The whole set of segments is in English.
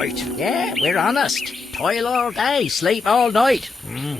right. Yeah, we're honest. Toil all day, sleep all night.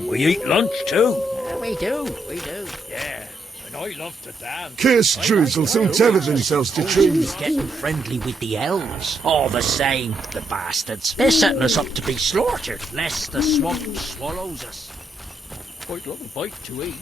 We eat lunch too. We do. Yeah, and I love to dance. Curse Jews will soon tether themselves to trees. Getting friendly with the elves. All the same, the bastards. They're setting us up to be slaughtered, lest the swamp swallows us. I'd love a bite to eat.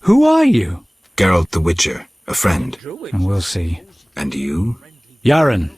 Who are you? Geralt the Witcher, a friend. And we'll see. And you? Yaren,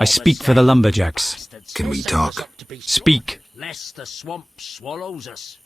I speak for the lumberjacks. Can we talk? Speak. Lest the swamp swallows us.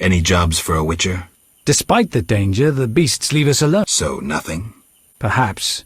Any jobs for a Witcher? Despite the danger, the beasts leave us alone. So nothing? Perhaps,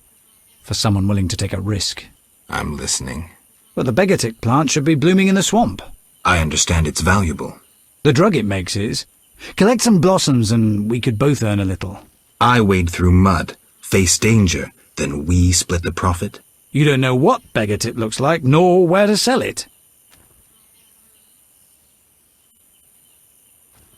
for someone willing to take a risk. I'm listening. But the begetic plant should be blooming in the swamp. I understand it's valuable. The drug it makes is. Collect some blossoms and we could both earn a little. I wade through mud, face danger, then we split the profit? You don't know what begetic looks like, nor where to sell it.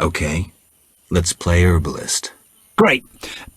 Okay, let's play herbalist. Great.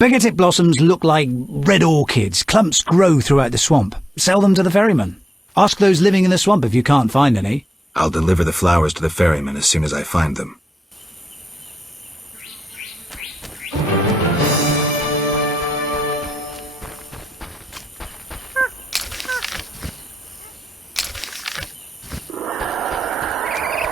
Begetic blossoms look like red orchids. Clumps grow throughout the swamp. Sell them to the ferryman. Ask those living in the swamp if you can't find any. I'll deliver the flowers to the ferryman as soon as I find them.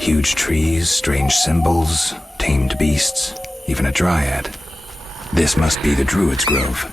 Huge trees, strange symbols, tamed beasts, even a dryad. This must be the Druid's Grove.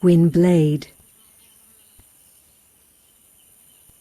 Gwynblade.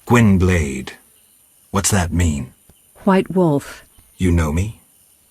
Gwynblade. What's that mean? White Wolf. You know me?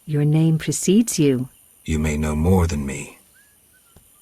Your name precedes you. You may know more than me.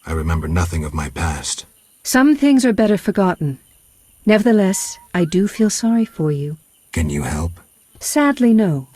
I remember nothing of my past. Some things are better forgotten. Nevertheless, I do feel sorry for you. Can you help? Sadly, no.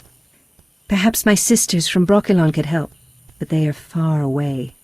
Perhaps my sisters from Brokilon could help, but they are far away.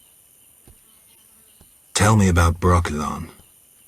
Tell me about Brokilon.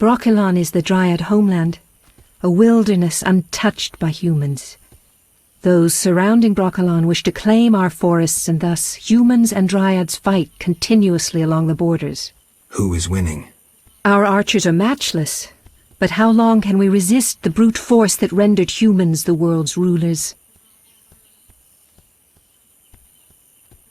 Brokilon is the Dryad homeland, a wilderness untouched by humans. Those surrounding Brokilon wish to claim our forests, and thus humans and Dryads fight continuously along the borders. Who is winning? Our archers are matchless, but how long can we resist the brute force that rendered humans the world's rulers?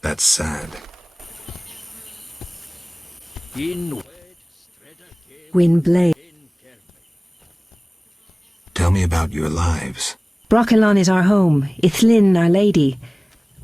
That's sad. Gwynblade. Tell me about your lives. Brokilon is our home, Ithlin our lady.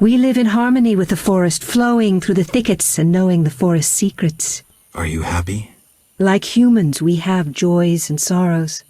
We live in harmony with the forest, flowing through the thickets and knowing the forest's secrets. Are you happy? Like humans, we have joys and sorrows,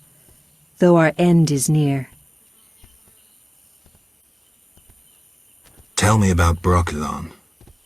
though our end is near. Tell me about Brokilon.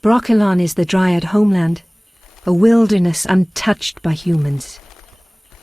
Brokilon is the Dryad homeland, a wilderness untouched by humans.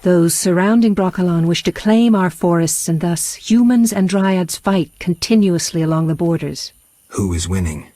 Those surrounding Brokilon wish to claim our forests, and thus humans and Dryads fight continuously along the borders. Who is winning?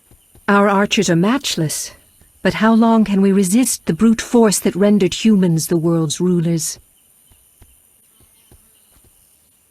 Our archers are matchless, but how long can we resist the brute force that rendered humans the world's rulers?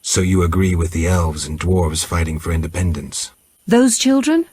So you agree with the elves and dwarves fighting for independence? Those children?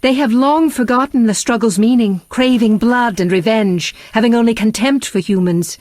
They have long forgotten the struggle's meaning, craving blood and revenge, having only contempt for humans.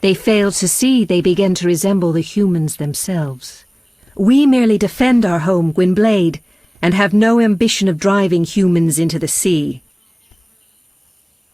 They fail to see they begin to resemble the humans themselves. We merely defend our home, Gwynblade, and have no ambition of driving humans into the sea.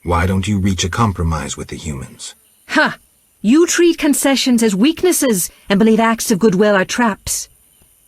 Why don't you reach a compromise with the humans? Ha! You treat concessions as weaknesses and believe acts of goodwill are traps.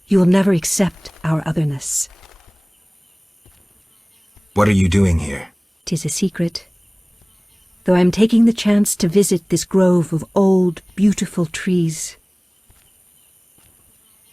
You will never accept our otherness. What are you doing here? 'Tis a secret. Though I'm taking the chance to visit this grove of old, beautiful trees.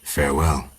Farewell.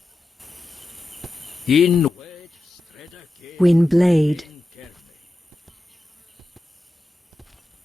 In Windblade.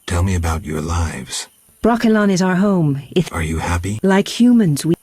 Tell me about your lives. Brochelon is our home. Are you happy? Like humans, we...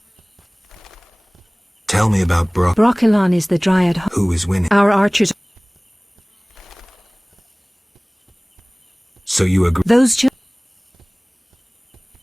Tell me about Brochelon is the dryad. Who is winning? Our archers... So you agree? Those children...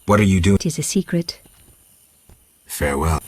What are you doing? 'Tis a secret. Farewell.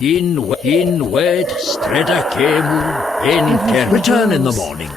in wed streda cemu in Ker. Return in the morning.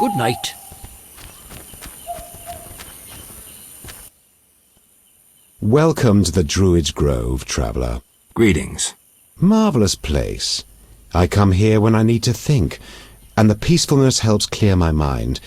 Good night. Welcome to the Druid's Grove, traveller. Greetings. Marvellous place. I come here when I need to think, and the peacefulness helps clear my mind.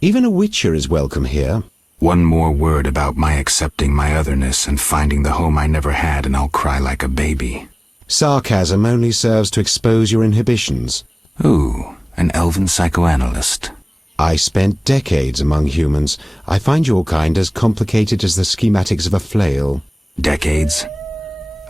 Even a witcher is welcome here. One more word about my accepting my otherness and finding the home I never had, and I'll cry like a baby. Sarcasm only serves to expose your inhibitions. Ooh, an elven psychoanalyst. I spent decades among humans. I find your kind as complicated as the schematics of a flail. Decades?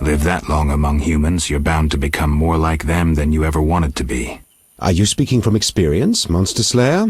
Live that long among humans, you're bound to become more like them than you ever wanted to be. Are you speaking from experience, Monster Slayer?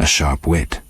A sharp wit.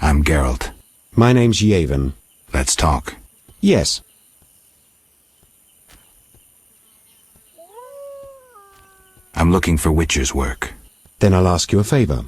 I'm Geralt. My name's Yavin. Let's talk. Yes. I'm looking for witcher's work. Then I'll ask you a favour.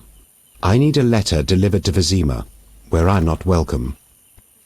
I need a letter delivered to Vizima, where I'm not welcome.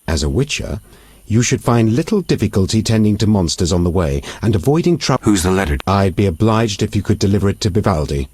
As a witcher, you should find little difficulty tending to monsters on the way and avoiding trouble. Who's the letter? I'd be obliged if you could deliver it to Vivaldi.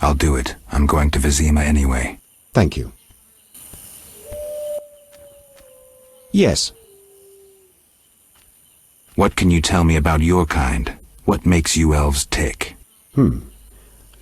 I'll do it. I'm going to Vizima anyway. Thank you. Yes. What can you tell me about your kind? What makes you elves tick?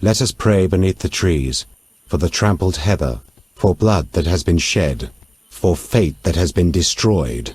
Let us pray beneath the trees, for the trampled heather, for blood that has been shed, for fate that has been destroyed.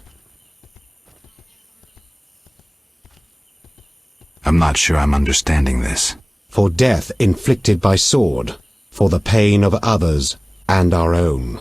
I'm not sure I'm understanding this. For death inflicted by sword, for the pain of others and our own.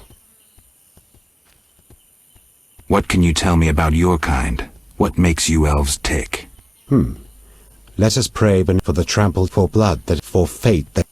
What can you tell me about your kind? What makes you elves tick? Let us pray for the trampled, for blood that, for fate that,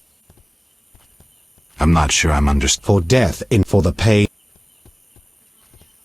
I'm not sure I'm for death for the pain.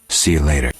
See you later.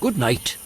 Good night.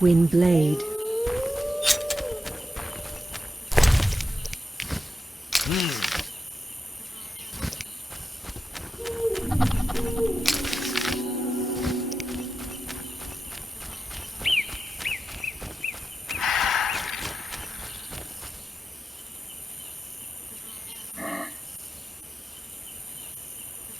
Windblade.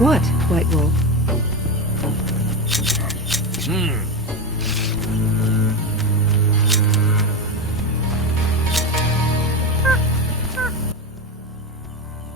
What, White Wolf?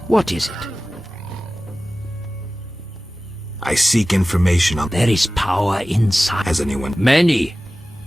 What is it? I seek information on... There is power inside. Has anyone... Many.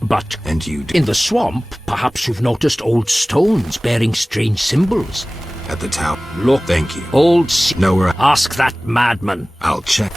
But And you do... in the swamp, perhaps you've noticed old stones bearing strange symbols. At the tower. Look. Thank you. Old Nowhere... Ask that madman. I'll check.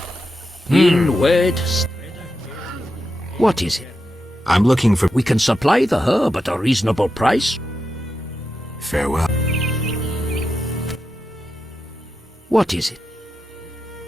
In wed What is it? I'm looking for... We can supply the herb at a reasonable price. Farewell. What is it?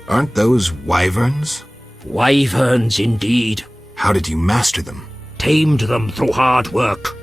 Aren't those wyverns? Wyverns indeed. How did you master them? Tamed them through hard work.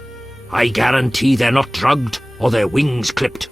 I guarantee they're not drugged or their wings clipped.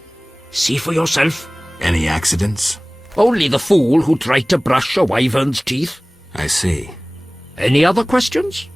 See for yourself. Any accidents? Only the fool who tried to brush a wyvern's teeth. I see. Any other questions?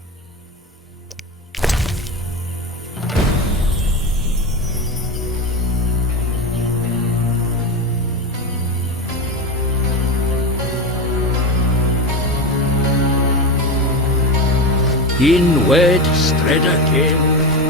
Inwed stredacem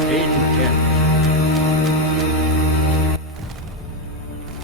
inter.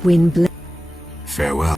Wind Farewell.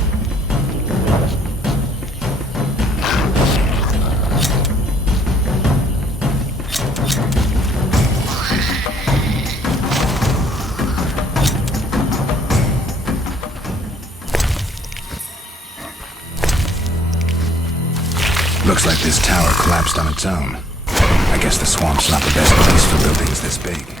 Looks like this tower collapsed on its own. I guess the swamp's not the best place for buildings this big.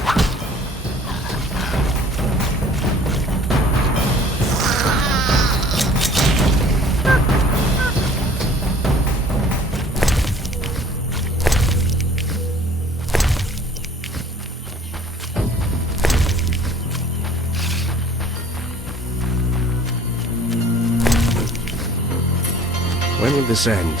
When will this end?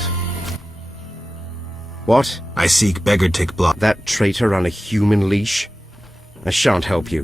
What? I seek beggar-tick block. That traitor on a human leash? I shan't help you.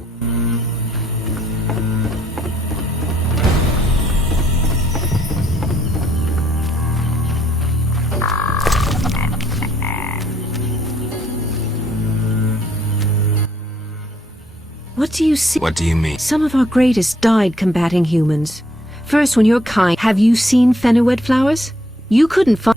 What do you see? What do you mean? Some of our greatest died combating humans. First, when your kind... Have you seen fenowed flowers? You couldn't find...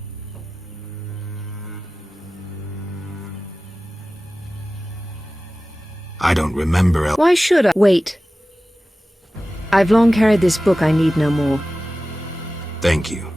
I don't remember. Why should I? Wait. I've long carried this book. I need no more. Thank you.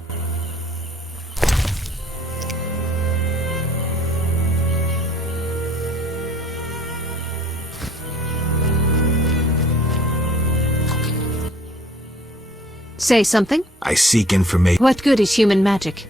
Say something. I seek information. What good is human magic?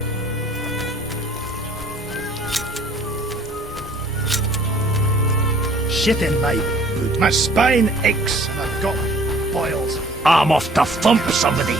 Shit in my boot. My spine aches and I've got boils. I'm off to thump somebody.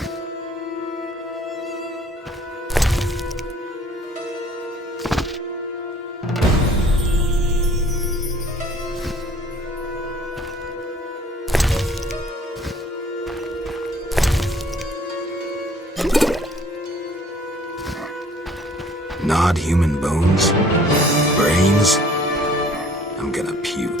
gonna puke.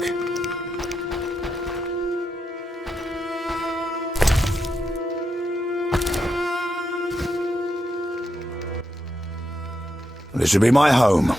This will be my home.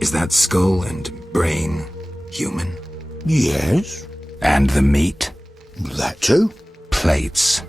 Is that skull and brain human? Yes. And the meat? That too. Plates.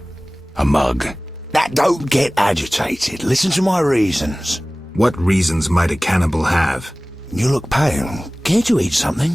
A mug. Now, don't get agitated. Listen to my reasons. What reasons might a cannibal have? You look pale. Care to eat something?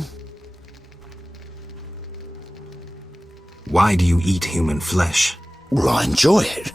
Why do you eat human flesh? Well, I enjoy it.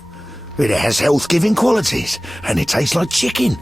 It has health-giving qualities, and it tastes like chicken.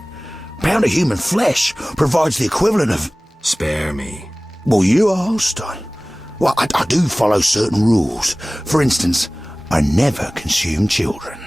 A pound of human flesh provides the equivalent of... Spare me. Well, you asked. I do follow certain rules. For instance, I never consume children.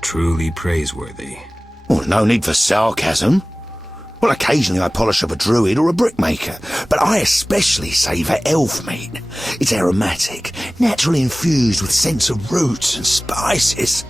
Truly praiseworthy. Well, no need for sarcasm. Well, occasionally I polish up a druid or a brickmaker, but I especially savour elf meat. It's aromatic, naturally infused with scents of roots and spices.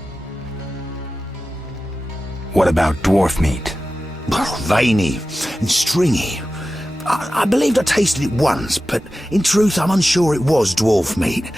What about dwarf meat? Well, veiny and stringy. I believed I tasted it once, but in truth I'm unsure it was dwarf meat.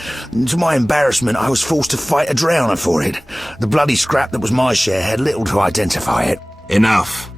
To my embarrassment, I was forced to fight a drowner for it. The bloody scrap that was my share had little to identify it. Enough.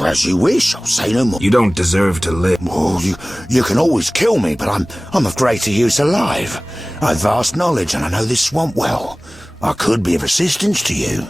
As you wish, I'll say no more. You don't deserve to live. Well, you can always kill me, but I'm of greater use alive. I've vast knowledge and I know this swamp well. I could be of assistance to you.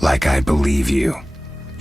Like I believe you.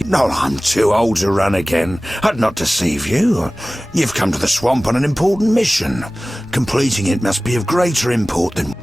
No, I'm too old to run again. I'd not deceive you. You've come to the swamp on an important mission. Completing it must be of greater import than...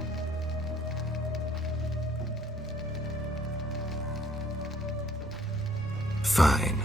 Fine.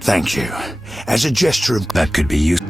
Thank you. As a gesture of... That could be used.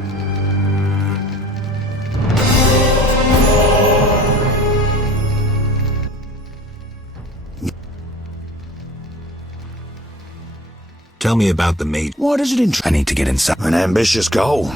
Tell me about the maid. Why does it interest? I need to get inside. An ambitious goal.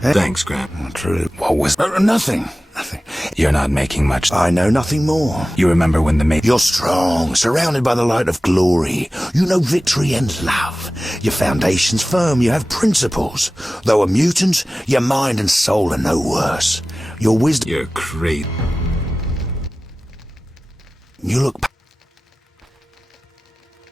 Thanks, Grant. True. What was... Nothing. Nothing. You're not making much... I know nothing more. You remember when the maid... You're strong, surrounded by the light of glory. You know victory and love. Your foundation's firm, you have principles. Though a mutant, your mind and soul are no worse. Your wisdom... You're crazy. You look...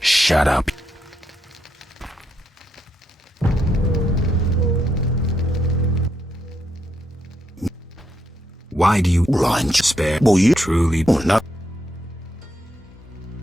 Shut up. Why do you... Blind. Spare... Well, you... Truly... Oh, no.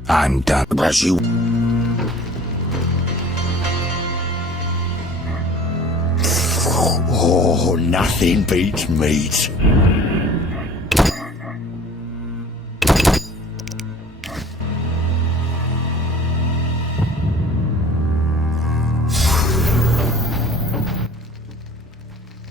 I'm done. As you... Oh, nothing beats meat.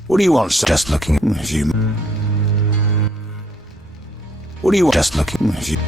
What do you want, sir? Just looking... If you... What do you want? Just looking... If you...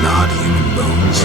Not human bones.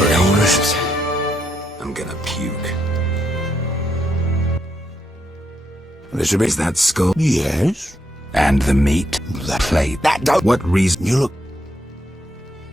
Brains. I'm gonna puke. Is that skull? Yes. And the meat? That plate. That don't... What reason? You look...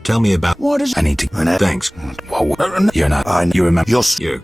Tell me about... What is... I need to... Thanks. Whoa, you're not... You remember... You're...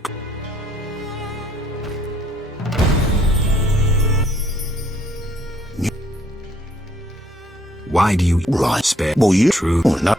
Why do you... Right. Spare... Well, you... True. Oh, no.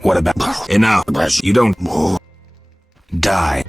What about... Enough. You don't... Die.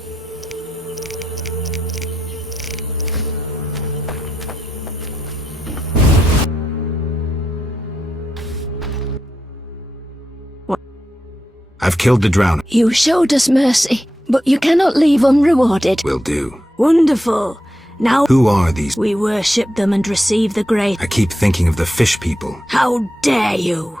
I've killed the drowner. You showed us mercy, but you cannot leave unrewarded. Will do. Wonderful. Now Who are these? we worship them and receive the grace. I keep thinking of the fish people. How dare you!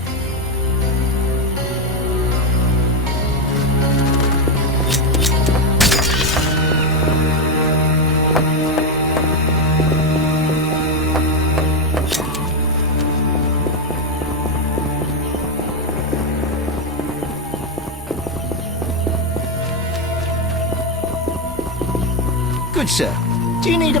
Good sir. Do you need a...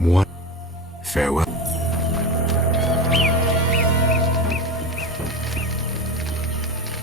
What? Farewell.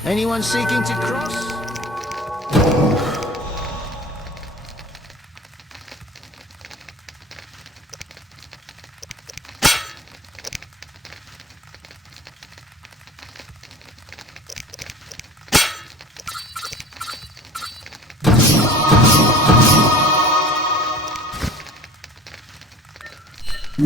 Anyone seeking to cross? A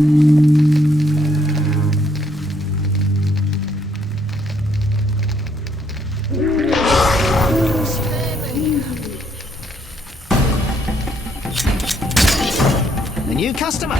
new customer.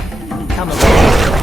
Come along.